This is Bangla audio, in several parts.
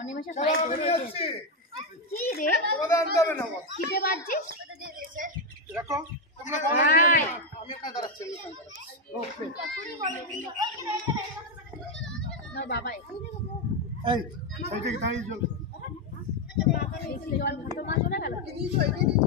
অনিমেষে পায়ে ধরে গেছে। কি রে তোমাদের আনতে হবে না খিদে পাচ্ছিস দেখো তোমরা বলো আমি এখানে দাঁড়াচ্ছি ওকে না বাবা এই এইটা কি দাঁড়িয়ে চল জল ভাত মাছ চলে গেল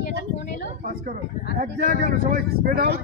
এটা ফোন এলো পাস করো এক জায়গায় কেন সবাই স্প্রেড আউট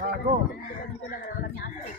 হ্যাঁ গো আমি আসছি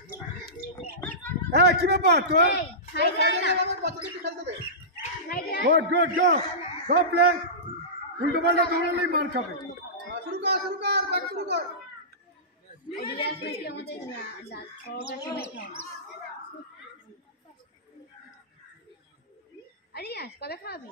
এই কি ব্যাপার তোর গুড গুড গো গো প্লে উল্টো পাল্টা দৌড়ালেই মার খাবে শুরু কর ব্যাক শুরু কর আইডিয়া কি আমাদের আরিয়াস কবে খাবি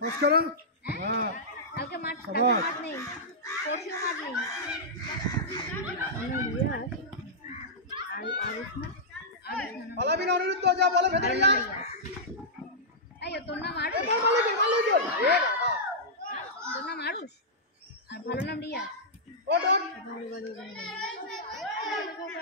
পাস করো হ্যাঁ কালকে মাঠ নেই পরশু মাঠ নেই পালাবি না অনিরুদ্ধ যা বলে ভেতরে যা এই তোর নাম আরুষ তোর নাম আরুষ আর ভালো নাম রিয়া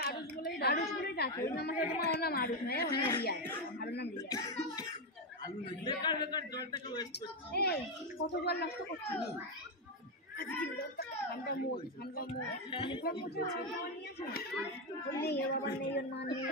আরুষ বলেই ডাকে ওর নাম ওর নাম আরুষ নয় ওর নাম রিয়া ভালো নাম রিয়া এই কত জল নষ্ট করছিস ঠান্ডা মোড় নেই ওর বাবা নেই ওর মা নেই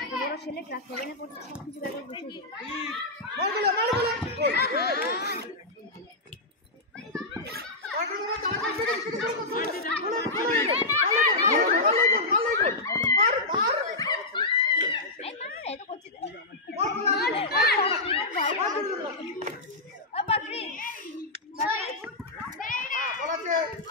কিছু বড় ছেলে ক্লাস 7 এ পড়ছে সব কিছু ব্যাপার বুঝে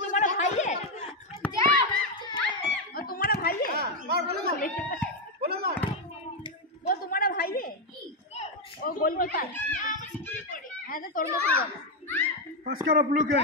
तुम्हारा भाई है और तुम्हारा भाई है वो तुम्हारा भाई है वो गोलकीपर है तो तोड़ मत दो पास करो ब्लू के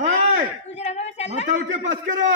हाय तुझे लगा मैं चल माथा उठे पास करो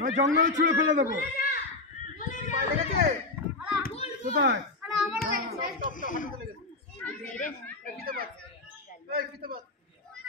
मैं जंगल छुड़े फेले देबो কোথায়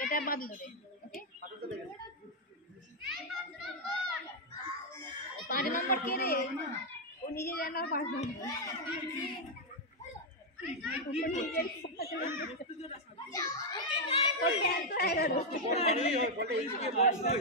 এটা বাদ লো রে ওকে 5 নম্বর কে রে ও নিজে জানা 5 নম্বর ওকে তো 11 বলে এই যে বস নয়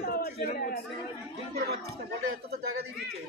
ঠিক করে বাচ্চা বলে এত তো জায়গা দিয়ে দিচ্ছে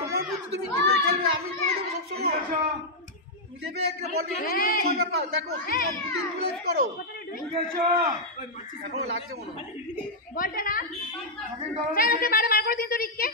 তোমার মধ্যে তুমি কি করে খেলবে আমি বলে দেব সব সময় দেবে একটা বল ব্যাপার দেখো তিন প্লেস করো ঠিক আছে এখন লাগছে মনে হয় বলটা না চল ওকে মার করে দিন তো রিককে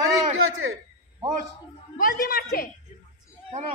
আরে কি হচ্ছে বস বল দি মারছে কেন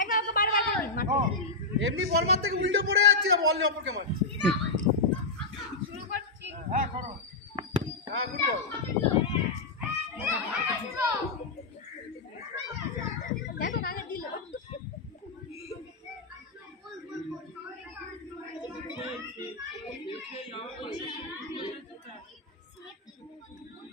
একদম ওকে বারবার করে দিন মারছে এমনি বল মারতে থেকে উল্টো পড়ে যাচ্ছে বল নিয়ে অপরকে মারছে শুরু করছি হ্যাঁ করো হ্যাঁ গুড বল দেখো কাকে দিল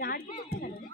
ডাট কি করতে গেল রে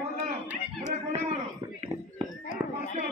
বল দাও ধরে কোলে মারো পাস করো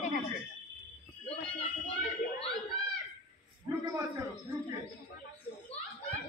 ব্লুকে পাস করো ব্লুকে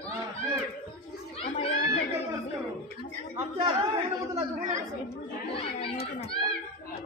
হ্যাঁ গুড আমার এটা পাস করো আচ্ছা এর মধ্যে না যখন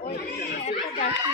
ওই একটা জার্সি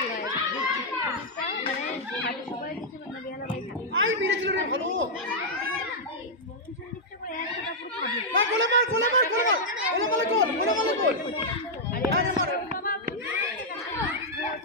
মানে হাতে সবাই কিছু না বেলা ভাই থাকে আই মেরেছিল রে ভালো পিছন দিকটা করে একটা পুরো খাবে না গোলে মার গোল আরে মার বাবা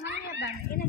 সামনে বান এনে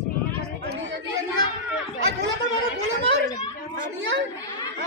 সেই না করে আই গোলে মার নিয়া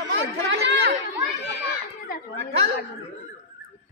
মার খেলা নিয়া দেখো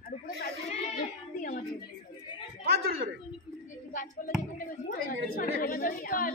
আর উপরে কাজে দেখতেই আমাদের মার জোরে গাছপালা যেখানে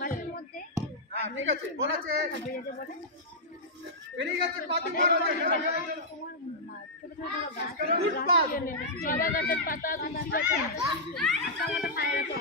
মাঠের মধ্যে হ্যাঁ ঠিক আছে বল আছে বেরিয়ে গেছে পাতি মারো তোমার ছোট ছোট গাছ গুড পাস জবা গাছের পাতা গাছ আছে টমেটো খায় রাখো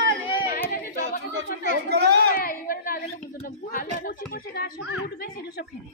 আরে জবা গাছের করো এবারে লাগালে বুঝলো ভালো কুচি কুচি গাছ সব উঠবে সেগুলো সব খেয়ে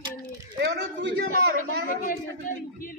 এই ওরে তুই যে মার লুকিয়ে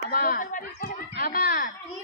তারা আবার কি